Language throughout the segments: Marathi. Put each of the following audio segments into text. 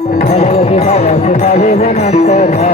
नलगती सायास गावे वनांतरा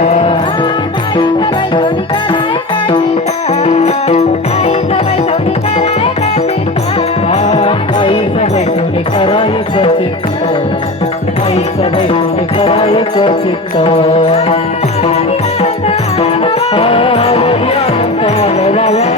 आईचं बैठोडी करायचं चित्त आईचं बैठोडी करायचं चित्त आवडी अनंत आलं बाबा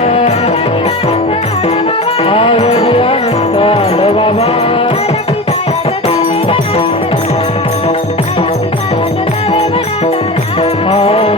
आवडी अनंत आलं बाबा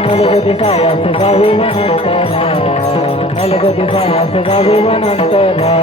नलगती सायास गावे वनांतरा नलगती सायास गावे वनांतरा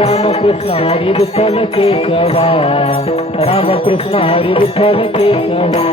रामकृष्ण हरी विठ्ठल केशवा रामकृष्ण हरी विठ्ठल केशवा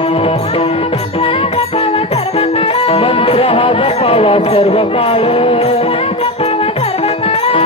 मंत्र हा जपावा सर्व काळ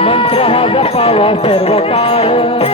मंत्र हा जपावा सर्व काळ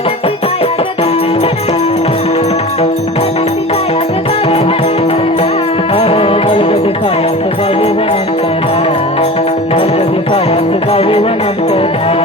नलगती सायास गावे वनांतरा नलगती सायास गावे वनांतरा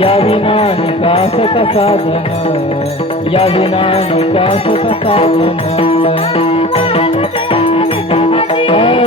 या विना निकासक साधन या विना निकासक साधन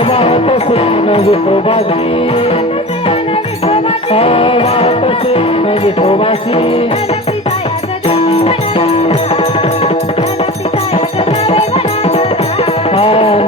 वाहत सिंह विठोबाची वाहत सिंह विठोबाची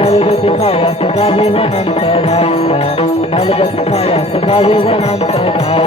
नलगती सायास गावे वनांतरा नलगती सायास गावे वनांतरा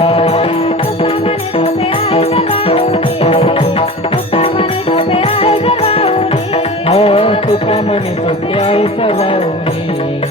तुका म्हणे सोपी आहे सर्वाहुनी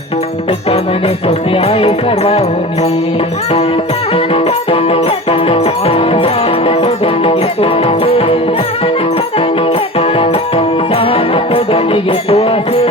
तुका म्हणे सोपी आहे सर्वाहुनी सहान कोदणी घेतो असे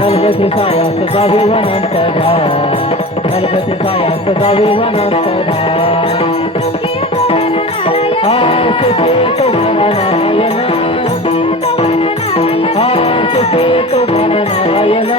नलगती सायास गावे वनांतरा नलगती सायास गावे वनांतरा सुखे तो नारायण सुखे तो नारायण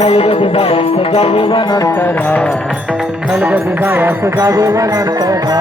नलगती सायास गावे वनांतरा नलगती सायास गावे वनांतरा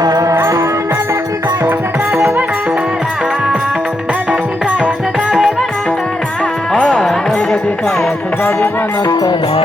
नलगती सायास गावे वनांतरा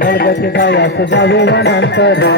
नलगती सायास गावे वनांतरा